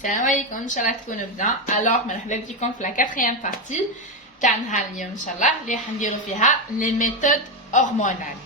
السلام عليكم ان شاء الله تكونوا بنا. الوغ مرحبا بكم في لا كاتريام بارتي تاع نهار اليوم ان شاء الله اللي حنديرو فيها لي ميثود هرمونال.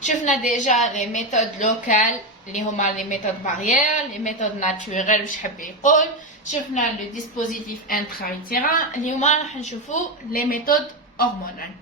شفنا ديجا لي ميثود لوكال اللي هما لي ميثود باريير، لي ميثود ناتوريل واش حب يقول. شفنا لو ديسبوزيتيف انترايتيران اللي هما راح نشوفو لي ميثود هرمونال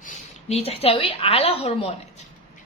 اللي تحتوي على هرمونات.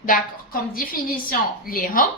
داكور كوم ديفينيسيون ليهم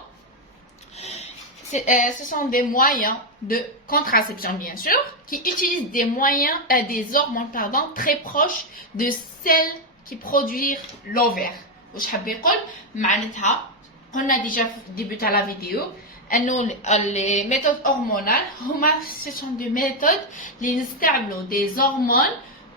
ce sont des moyens de contraception, bien sûr, qui utilisent des moyens, des hormones, pardon, très proches de celles qui produisent l'ovaire. واش حاب يقول معناتها قلنا ديجا في début تاع la vidéo انه les méthodes hormonales هما ce sont des méthodes اللي نستعملوا des hormones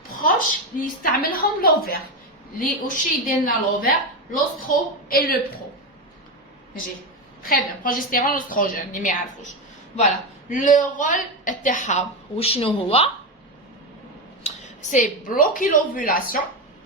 proches اللي يستعملهم l'ovaire اللي واش يدير لنا l'ovaire l'ostro et le pro. جي très bien, progestérone, oestrogène, اللي ما يعرفوش. Voilà. Le rôle تاعها وشنو هو؟ C'est bloquer l'ovulation,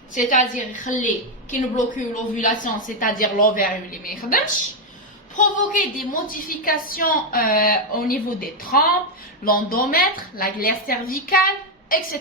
c'est-à-dire يخلي كي نبلوكيو l'ovulation, c'est-à-dire l'ovaire اللي ما يخدمش. Provoquer des modifications au niveau des trompes, l'endomètre, la glaire cervicale, etc.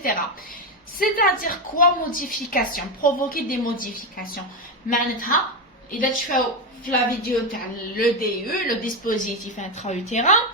C'est-à-dire quoi modification? Provoquer des modifications. معناتها إذا تشوفوا في لا فيديو تاع لو دي يو لو ديسبوزيتيف انتراوتيران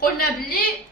قلنا بلي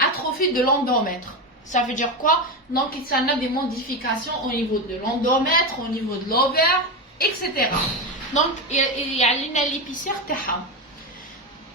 atrophie de l'endomètre. Ça veut dire quoi? Donc il y a des modifications au niveau de l'endomètre, au niveau de l'ovaire, etc. Donc il y a l'épaisseur تاعها.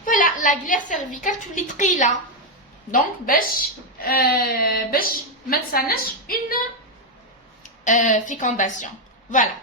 Voilà, la glaire cervicale تولي ثقيله. Donc باش ما تسناش une fécondation. Voilà.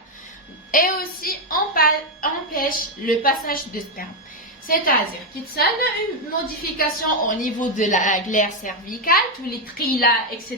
Et aussi empêche le passage de sperme. C'est-à-dire qu'il y a une modification au niveau de la glaire cervicale, tous les trilats, etc.,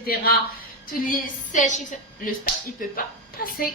tous les sèches, le sperme, il ne peut pas passer.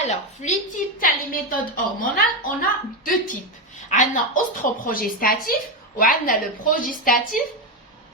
Alors, les types, les méthodes hormonales, on a deux types. On a ostroprogestatif ou on a le progestatif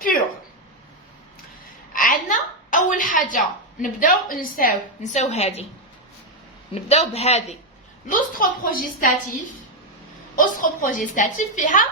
pur. On a, أول حاجة نبداو نساو هذه. نبداو بهذه l'ostroprogestatif فيها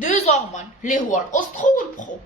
deux hormones اللي هو الاسترو والبرو.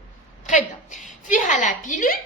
très bien. فيها la pilule,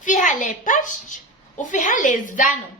فيها les patchs وفيها les anneaux.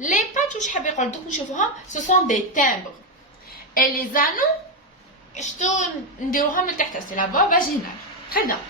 les patchs واش حاب يقول دوك نشوفوها ce sont des timbres et les anneaux شتو نديروهم لتحت c'est la voie vaginale. très bien.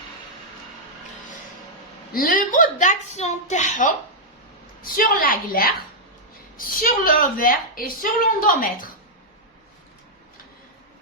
le mode d'action تاعهم sur la glaire, sur l'ovaire et sur l'endomètre.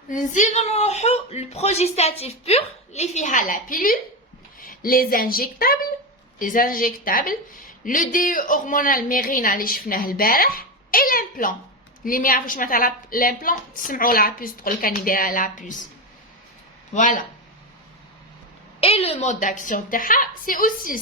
نزيدو نروحو البروجستاتيف بور اللي فيها la pilule, les injectables, le DE hormonal Mirena اللي شفناه البارح et l'implant. اللي ما يعرفوش معناتها l'implant تسمعوا لا بوس تقول كان يديرها لا بوس. Voilà. Et le mode d'action تاعها c'est aussi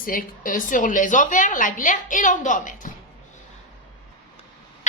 sur les ovaires, la glaire et l'endomètre.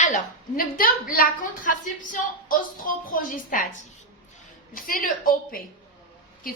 Alors, نبدأ la contraception ostroprogestative. C'est le OP.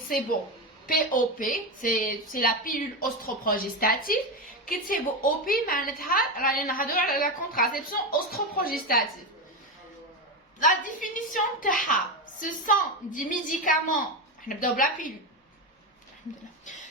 C'est bon. POP, c'est la pilule ostroprogestative. C'est bon. OP, معناتها la contraception ostroprogestative. La définition تاعها, ce sont des médicaments. نبدأ بلا pilule.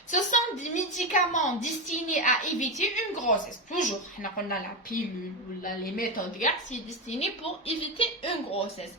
Ce sont des médicaments destinés à éviter une grossesse. Toujours, on a la pilule ou les méthodes, c'est destiné pour éviter une grossesse.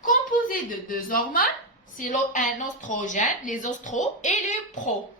Composé de deux hormones, c'est un oestrogène, les ostros et les pro.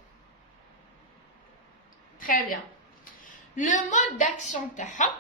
Très bien. Le mode d'action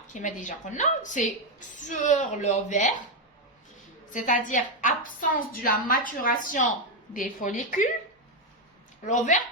qui m'a déjà connu, c'est sur l'ovaire, c'est-à-dire absence de la maturation des follicules. L'ovaire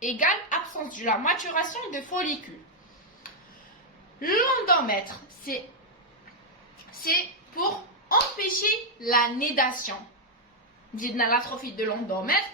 égale absence de la maturation de follicules. L'endomètre, c'est pour empêcher la nidation. L'atrophie de l'endomètre,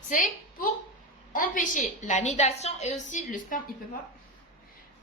c'est pour empêcher la nidation et aussi le sperme il peut pas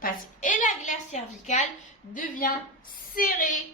passer. Et la glaire cervicale devient serrée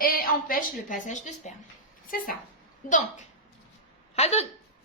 et empêche le passage de sperme. C'est ça. Donc,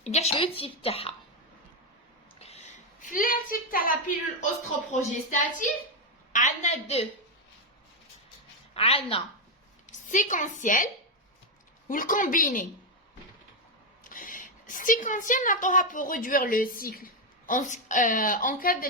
le type تاعها. Le type تاع la pilule ostroprogestative, on a deux. On a séquentiel ou le combiné. Stikantia n'a pour réduire le cycle. En cas de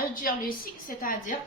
réduire le cycle, c'est-à-dire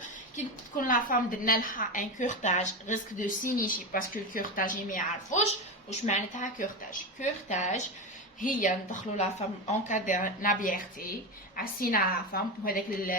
quand la femme a un curetage, risque de s'initier parce que le curetage est mis à la fauche, ou je mets un curetage. Curetage, هي ندخلوا la femme en cas d'inhabileté, عسينا على la femme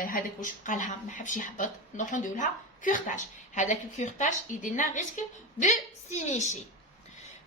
هذاك واش بقى لها ما حبش يهبط نروحوا نديروا لها curetage. هذاك الكورتاج يدينا risque de s'initier.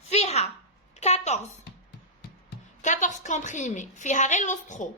فيها 14 comprimés فيها غير l'ostro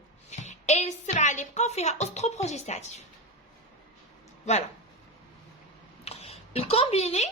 et السبعه اللي بقاو فيها ostroprogestatif. Voilà. الكومبيني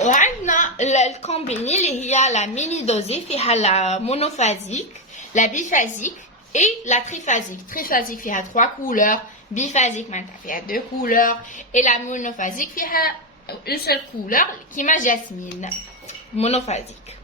وعندنا الكومبيني اللي هي la mini-dosée فيها la monophasique, la biphasique et la triphasique. Triphasique فيها 3 couleurs, biphasique معناتها فيها 2 couleurs et la monophasique فيها une seule couleur qui m'a jasmine. Monophasique.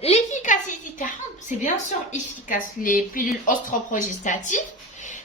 L'efficacité c'est bien sûr efficace les pilules ostroprogestatives.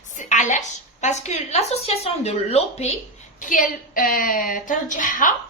C'est à l'âge parce que l'association de l'OP qu'elle ترجعها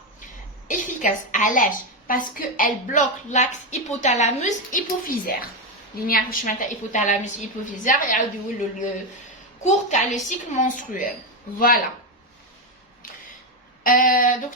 efficace à l'âge parce qu'elle bloque l'axe hypothalamus hypophysaire. اللي ما يعرفوش معناتها hypothalamus hypophysaire يعاودوا يولوا le cours تاع le cycle menstruel. Voilà. Donc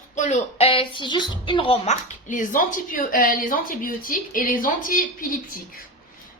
c'est juste une remarque, les antibiotiques et les antipylétiques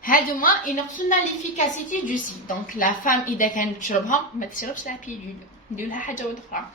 هادوما ينقصونا l'efficacité du cycle. Donc la femme إذا كانت تشربها ما تشربش لا بيلول ندير لها حاجة أخرى.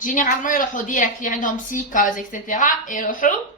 Généralement يروحوا ديريكت اللي عندهم psychose etc. يروحوا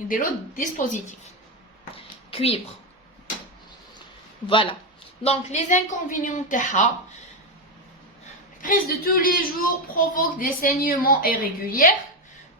يديروا dispositif cuivre. Voilà. Donc les inconvénients تاعها prise de tous les jours provoque des saignements irréguliers,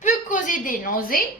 peut causer des nausées.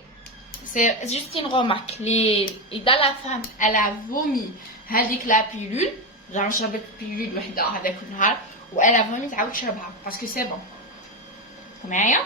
C'est juste une remarque. Dans la femme, elle a vomi avec la pilule, genre شربت pilule وحدة هذاك النهار وelle a vomi تعاود تشربها parce que c'est bon. معايا؟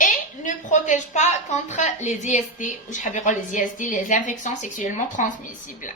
Et ne protège pas contre les IST ou je حابة نقول les IST, les infections sexuellement transmissibles.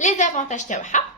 Les avantages تاعها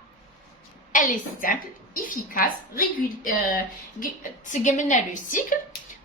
elle est simple, efficace, régulière, le cycle,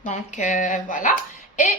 donc voilà, et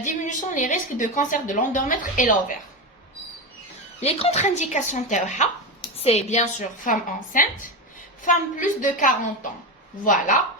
diminution les risques de cancer de l'endomètre et l'ovaire. Les contre-indications c'est bien sûr femme enceinte, femme plus de 40 ans, voilà.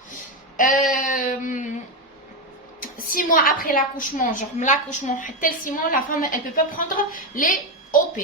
6 mois après l'accouchement, genre l'accouchement, tel 6 mois, la femme elle peut pas prendre les OP.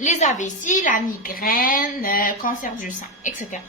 Les AVC, la migraine, cancer du sein, etc.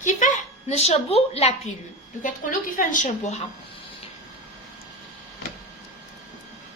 Qui fait نشربوا la pilule. Donc تقولوا كيف نشربوها.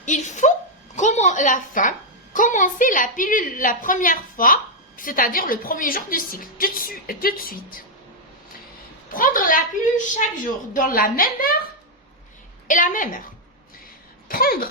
Il faut commencer la pilule la première fois, c'est-à-dire le premier jour du cycle, tout de suite. Prendre la pilule chaque jour dans la même heure et la même heure. Prendre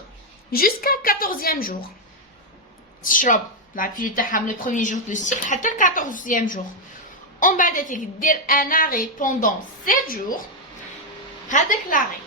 jusqu'à 14e jour. تشرب la pilule تاعها le premier jour du cycle حتى le 14e jour. On va دير un arrêt pendant 7 jours. هذاك l'arrêt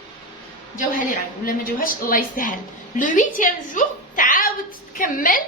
جاوها لي غير ولا ما جاوهاش الله يسهل. Le 8e jour تعاود تكمل.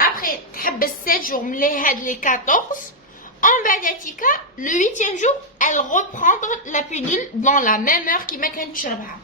Après تحبس 7 jours ملي هاد les 14. En Badatika, le 8e jour, elle reprend la pilule dans la même heure qui m'a كانت تشربها.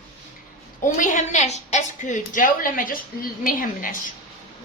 وما يهمناش اسكو جا ولا ما جاش ما يهمناش.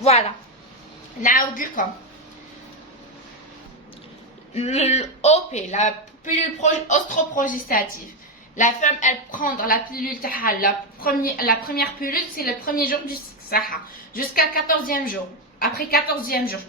Voilà. نعاود لكم. l'OP, la pilule ostroprogestative. La femme, elle prend la pilule la première pilule, c'est le premier jour du cycle, jusqu'à 14e jour. Après 14e jour,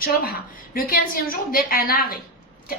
le 15e jour, un arrêt.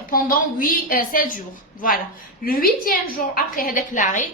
Pendant 7 jours. Voilà. Le 8e jour, après l'arrêt,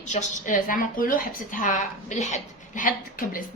زعما نقولوا حبستها بالحد كملت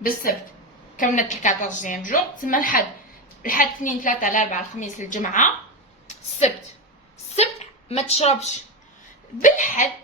بالسبت كملت 14e jour. تسمى الحد 2 3 4 الخميس الجمعة السبت ما تشربش بالحد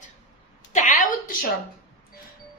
تعاود تشرب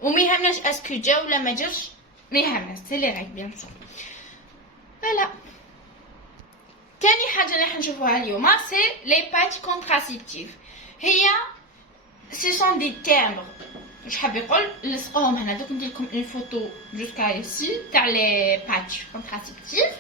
وما يهمناش اسكو جا ولا ما جاش ما يهمناش سي لي غايك بيان سور. فوالا. تاني حاجه اللي حنشوفوها اليوم سي لي باتش كونتراسيبتيف. هي سي سون دي تيمبر واش حاب يقول لصقوهم هنا. دوك ندير لكم اون فوتو جوسكا ايسي تاع لي باتش كونتراسيبتيف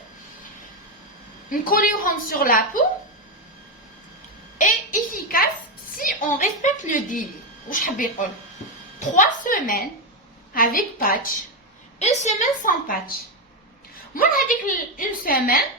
نكوليوهم sur la peau et efficace si on respecte le délai. واش حاب يقول 3 semaines avec patch une semaine sans patch. من هذيك une semaine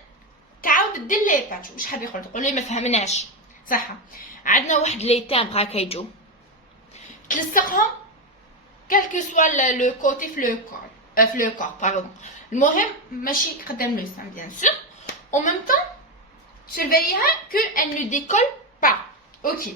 تعاود دير لي باتش. واش حاب يقول تقول لي ما فهمناش صح؟ عندنا واحد لي تامبر هكا يجو تلصقهم quel que soit le côté في le corps pardon. المهم ماشي قدام لو سان bien sûr. En même temps surveiller qu'elle ne décolle pas. OK.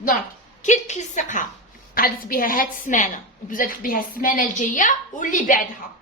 Donc كي تلصقها قعدت بها هاد السمانه وبزلت بها السمانه الجايه واللي بعدها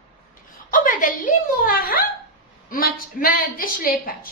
وبعد اللي موراها ما ديش لي باتش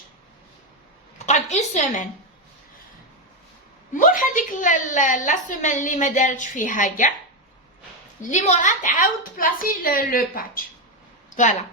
قعد اون سيمين مور هذيك لا سيمين اللي ما دارتش فيها كاع اللي موراها تعاود تبلاسي لو باتش فوالا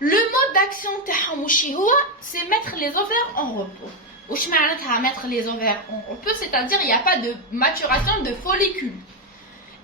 لو مود داكسيون تاعهم وشي هو سي mettre les ovaires en repos. Wesh معناتها mettre les ovaires en repos, c'est-à-dire il n'y a pas de maturation de follicules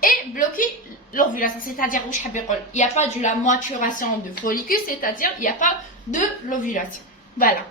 et bloquer l'ovulation, c'est-à-dire wesh حاب يقول il n'y a pas de la maturation de follicules, c'est-à-dire il n'y a pas de l'ovulation. Voilà.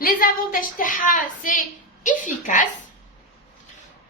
Les avantages تاعها c'est efficace.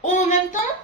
En même temps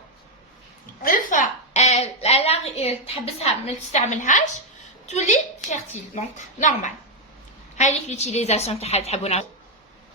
une fois elle تحبسها ما تستعملهاش تولي fertile, donc normal. هاي l'utilisation تاعها تحبونا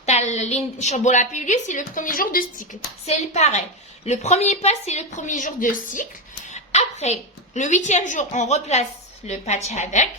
la pilule, c'est le premier jour de cycle. C'est pareil. Le premier pas, c'est le premier jour de cycle. Après, le 8e jour, on replace le patch avec.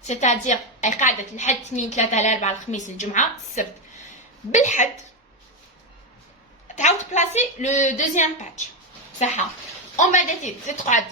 C'est-à-dire, قاعدة لحد 2 3 4 الخميس الجمعة السبت بالحد تعاود تبلاسي le deuxième patch. صح. On va dire تقعد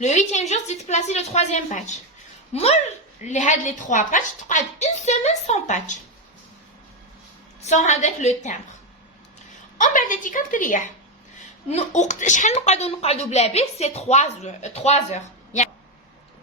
le 8e jour, c'est de placer le 3e patch. Moi, les 3 patchs, tu as une semaine sans patch. Sans avec le timbre. On va dire que tu as c'est 3 heures. Tu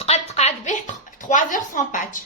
as 3 heures sans patch.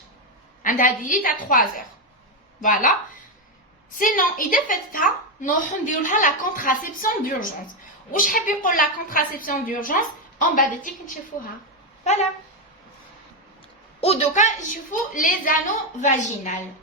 On a dit à 3 heures. Voilà. Sinon, il est fait ça, nous avons la contraception d'urgence. Ou je vais pour la contraception d'urgence, on va dire que tu as. Voilà. Ou donc, il faut les anneaux vaginales.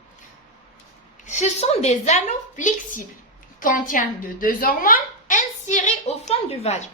Ce sont des anneaux flexibles, contiennent de 2 hormones insérées au fond du vagin.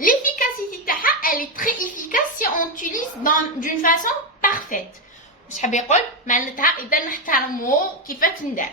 L'efficacité, elle est très efficace si on l'utilise d'une façon parfaite. Je vais dire, معناتها إذا نحترمو كيف تندار.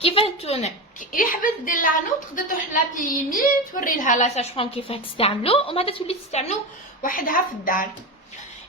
كيف توني اللي حبت دير لانو تقدر تروح لابي يمين توري لها لا ساج-فام كيف تستعملو ومن بعد تولي تستعملو وحدها في الدار.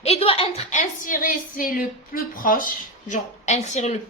Il doit être inséré, c'est le plus proche, genre insérer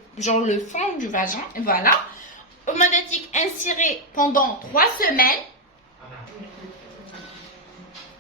le fond du vagin, voilà. Homéopathie inséré pendant 3 semaines.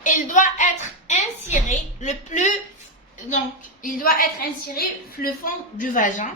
Il doit être inséré il doit être inséré le fond du vagin.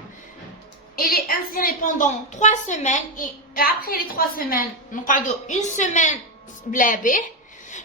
Il est inséré pendant 3 semaines et après les 3 semaines, nous avons une semaine blabé.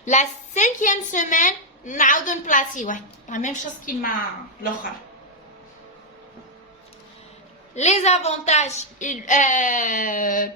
La 5e semaine, nous avons placé la même chose qu'il m'a l'autre. Les avantages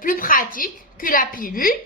plus pratiques que la pilule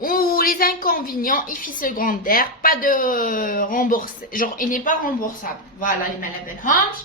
ou les inconvénients, effets secondaires, pas de remboursé, genre il n'est pas remboursable. Voilà les maladies hanches.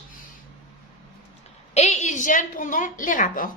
Et il gêne pendant les rapports.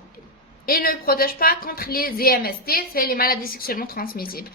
Et ne protège pas contre les EMST, c'est les maladies sexuellement transmissibles.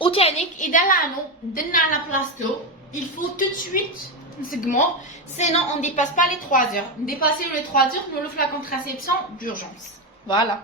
Au technique, et dans l'anneau, dans la plasto, il faut tout de suite un segment, sinon on ne dépasse pas les 3 heures. Dépasser les 3 heures, nous offre la contraception d'urgence. Voilà.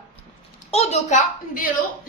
Au cas,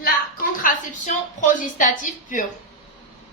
la contraception progestative pure.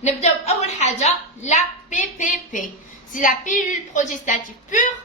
نبدأ بأول حاجة la PPP. C'est la pilule progestative pure.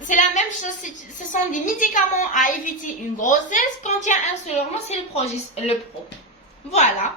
C'est la même chose, ce sont des médicaments à éviter une grossesse. Contient un seul hormone, c'est le pro. Voilà.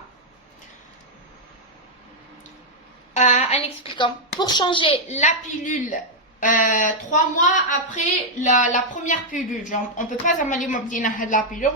En expliquant, pour changer la pilule 3 mois après la première pilule, genre, on ne peut pas améliorer la pilule,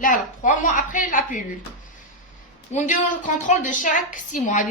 là, 3 mois après la pilule. On dit le contrôle de chaque 6 mois.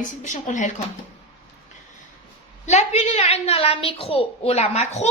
La pilule, on a la micro ou la macro.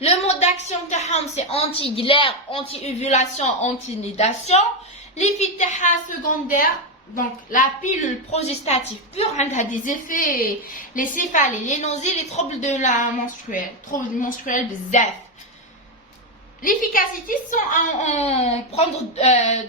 Le mode d'action c'est anti-glaire, anti-ovulation, anti-nidation. L'effet secondaire, donc la pilule progestative pure, elle a des effets, les céphalées, les nausées, les troubles de la menstruelle, troubles menstruels, bzaf. l'efficacité sont en prendre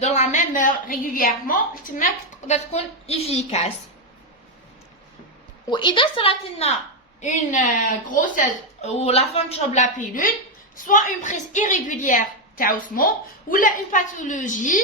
dans la même heure régulièrement تماك تقدر تكون efficace. وإذا صارت لنا une grossesse ou la femme تشرب la pilule, soit une prise irrégulière تاع سمو ولا une pathologie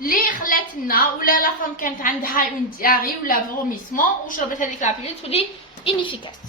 اللي خلات لنا ولا la femme كانت عندها une diarrhée ولا vomissement وشربت هذيك la pilule تولي inefficace.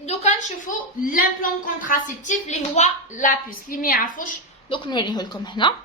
دوكا نشوفوا لامبلون كونتراسيبتيف اللي هو لابيس اللي ما يعرفوش دوك نوريه لكم هنا.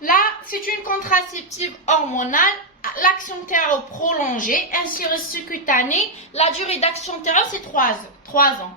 لا سي اون كونتراسيبتيف هرمونال l'action تاعو prolongée ainsi subcutané la durée d'action تاعو سي 3 ans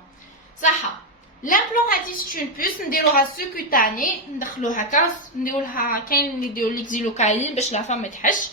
صح. لامبلون هادي سي اون بوس نديروها subcutané ندخلو هكا نديرولها كاين نديرو ليكزيلوكاين باش لا فام ما تحش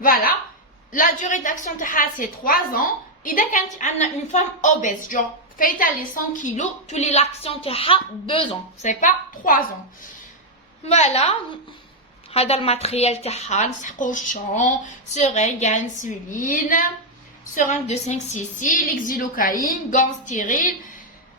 فوالا. la durée d'action تاعها سي 3 ans. إذا كانت عندنا une femme obèse, genre فايتة les 100 kilos, tous les l'action تاعها 2 ans, c'est pas 3 ans. Voilà, هذا الماتريال تاعها نسحقو الشون, seringue à insuline, seringue de 5 cc, l'exilocaïne, gants stériles,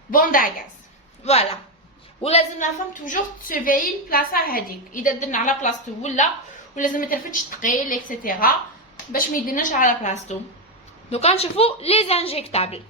bande à gaz. Voilà. ولازم la femme toujours surveiller بلاصة هذيك. إذا درنا على بلاصتو ولازم ما ترفدش ثقيل etc. باش ما يديرناش على بلاصتو. Donc, on se fout les injectables.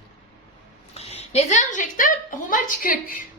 Les injectables, هما التكك.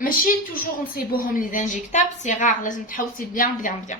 ماشي toujours نصيبوهم les injectables, c'est rare, لازم تحوسي bien.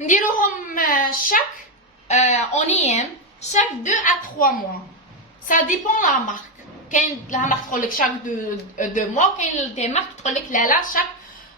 نديروهم chaque en IM, chaque 2 à 3 mois. Ça dépend de la marque. كاين la marque تقول لك chaque 2 mois, كاين des marques تقول لك لا chaque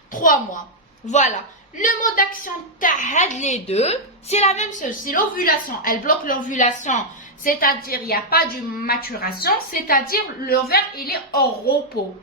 3 mois. Voilà. Le mode d'action de les deux, c'est la même chose. Si l'ovulation, elle bloque l'ovulation, c'est-à-dire il n'y a pas de maturation, c'est-à-dire l'ovaire il est au repos.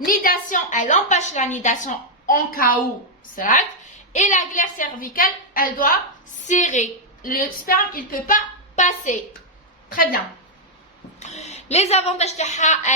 Nidation, elle empêche la nidation en cas où, c'est vrai. Et la glaire cervicale, elle doit serrer. Le sperme, il ne peut pas passer. Très bien. Les avantages de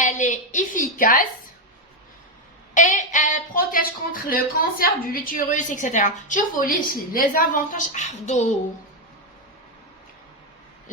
elle est efficace. Et elle protège contre le cancer du l'utérus, etc. Je vous lis ici les avantages.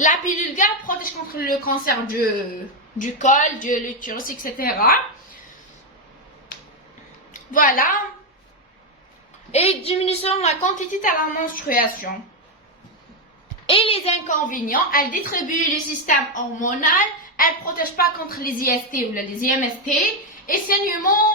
La pilule GAR protège contre le cancer du col, de l'utérus, etc. Voilà. Et diminution de la quantité de la menstruation. Et les inconvénients, elle distribue le système hormonal, elle ne protège pas contre les IST ou les IMST, et saignement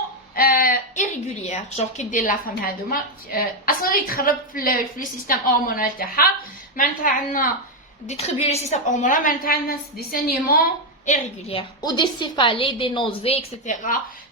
irrégulière, genre qui dit la femme هادوما اصلا يتخرب في السيستم هرمونال تاعها معناتها عندنا distribuer le système hormonal معناتها عندنا des saignements irréguliers ou des céphalées, des nausées etc.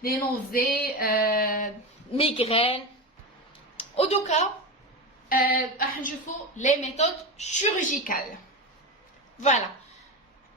des nausées migraines. au cas راح نشوفوا les méthodes chirurgicales. voilà.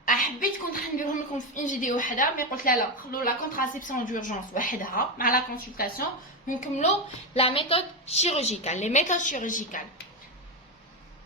حبيت كنت حنديرهم لكم في ان فيديو وحده مي قلت لا خلو لا كونتراسيبسيون دورجونس وحدها مع لا كونسلطاسيون ونكملوا لا ميثود chirurgicale. Les méthodes chirurgicales,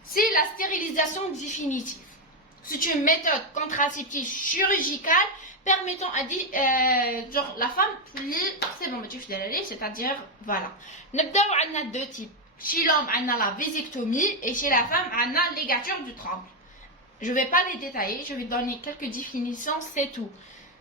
c'est la stérilisation définitive. C'est une méthode contraceptive chirurgicale permettant à genre la femme c'est bon c'est-à-dire voilà. نبداو عندنا deux types. Chez l'homme عندنا la vasectomie et chez la femme عندنا ligature du trempe. Je ne vais pas les détailler, je vais donner quelques définitions, c'est tout.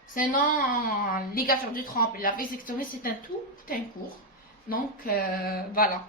Sinon, ligature du trempe et la vasectomie, c'est un tout, c'est un cours. Donc, voilà.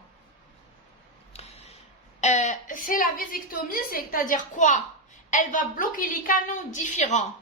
C'est la vasectomie, c'est-à-dire quoi? Elle va bloquer les canaux différents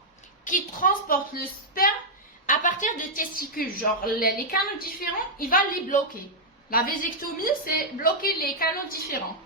qui transportent le sperme à partir des testicules. Genre, les canaux différents, il va les bloquer. La vasectomie, c'est bloquer les canaux différents.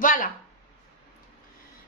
Voilà.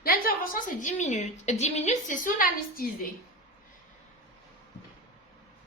L'intervention, c'est 10 minutes. 10 minutes, c'est sous anesthésie.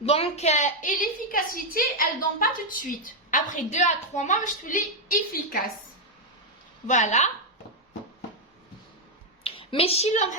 Donc, et l'efficacité, elle ne donne pas tout de suite. Après 2 à 3 mois, je suis efficace. Voilà. Mais si l'homme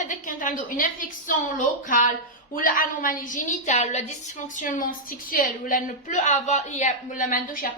a une infection locale, ou l'anomalie génitale, ou le dysfonctionnement sexuel, ou là ne peut avoir, il n'y a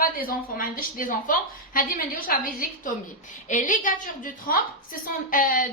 pas des enfants, des enfants, il y a la vasectomie. Et ligature du trempe, ce sont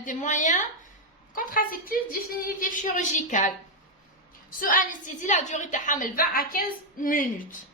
des moyens contraceptifs définitifs chirurgicaux. Sous anesthésie, la durée de 20 à 15 minutes.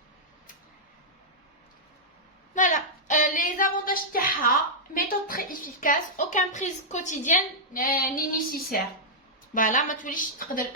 Voilà. Les avantages de méthode très efficace, aucune prise quotidienne n'est nécessaire. فوالا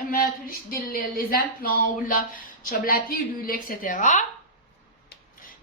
ما توليش دير لي زامبلون ولا تشرب لا pilule etc.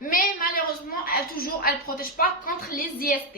Mais malheureusement elle protège pas contre les IST.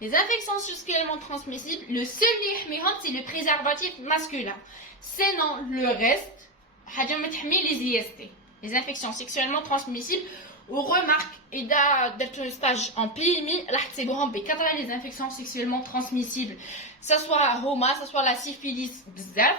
Les infections sexuellement transmissibles, le seul اللي يحميهم c'est le préservatif masculin. Sinon le reste حاجه ما تحمي les IST, les infections sexuellement transmissibles. وremarque إذا درتو stage en PMI راح تصيبوهم بكثرة les infections sexuellement transmissibles, ça soit هما ça soit la syphilis بزاف.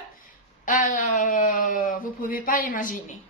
Vous pouvez pas l'imaginer.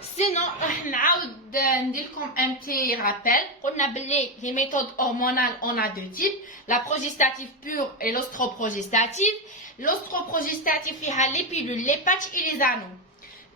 Sinon راح نعاود ندير لكم un petit rappel. قلنا بلي les méthodes hormonales on a deux types, la progestative pure et l'ostroprogestative. L'ostroprogestative فيها les pilules, les patchs et les anneaux.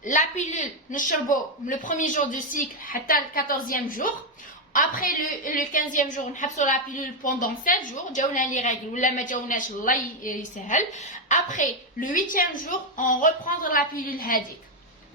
La pilule, نشربو le premier jour du cycle حتى le 14e jour. Après le 15e jour, نحبسو la pilule pendant 7 jours. جاونا les règles ولا ما جاوناش الله يسهل. Après le 8e jour, on reprend la pilule هذيك.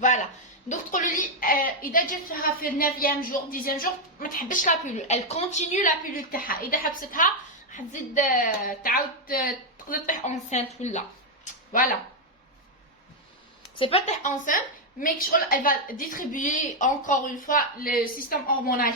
Voilà. Donc تقولوا لي إذا جاتها في 9e jour 10e jour ما تحبش la pilule. Elle continue la pilule تاعها. إذا حبستها حتزيد تعاود تقدر تطيح enceinte ولا. Voilà. C'est pas enceinte, mais elle va distribuer encore une fois le système hormonal.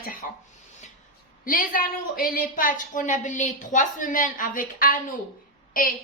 Les anneaux et les patchs qu'on a les 3 semaines avec anneaux et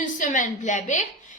une semaine blabé.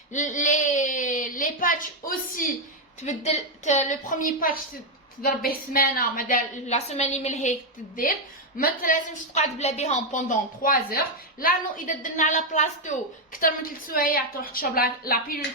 Les patchs aussi, le premier patch تضرب به سمانه la semaine يمل هيك تدير ما لازمش تقعد بلا بهم pendant 3 heures. لانه اذا درنا على بلاصتو اكثر من 3 سوايع تروح تشرب la pilule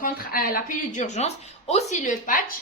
contre la pilule d'urgence, aussi le patch.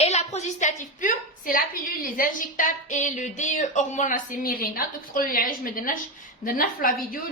Et la progestative pure, c'est la pilule, les injectables et le DE hormonal c'est Mirena. Donc تقولوا لي علاش ما درنا في la vidéo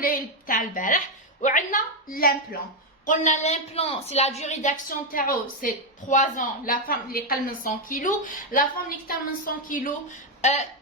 تاع البارح. وعندنا l'implant. On a l'implant, c'est la durée d'action tarot, c'est 3 ans. La femme, les calmes 100 kg. La femme, les calmes 100 kg,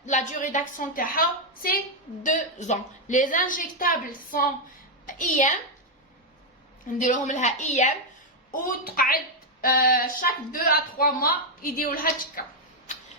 la durée d'action tarot, c'est 2 ans. Les injectables sont IM, نديروهم لها IM, ou chaque 2 à 3 mois, يديروا لها تشكا.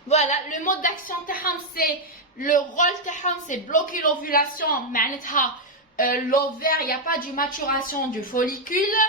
Voilà, le mode d'action tarot, c'est le rôle tarot, c'est bloquer l'ovulation, معناتها l'ovaire, il n'y a pas de maturation du follicule,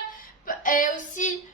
et aussi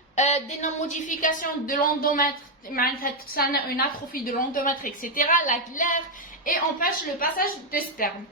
des modifications de l'endomètre, une atrophie de l'endomètre, etc., la glaire, et empêche le passage de sperme.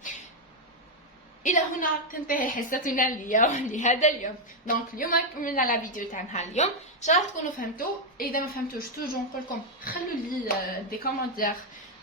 إلى هنا تنتهي حصتنا اليوم لهذا اليوم. دونك اليوم كملنا لا فيديو تاعنا اليوم. ان شاء الله تكونوا فهمتوا. اذا ما فهمتوش توجو نقول لكم خلوا لي دي كومونتير.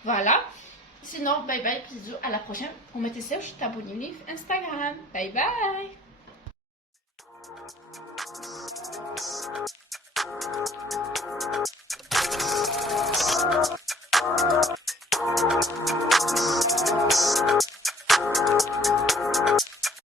فوالا. Sinon, bye bye, bisous, à la prochaine. On mettez ça, je t'abonne sur Instagram. Bye bye.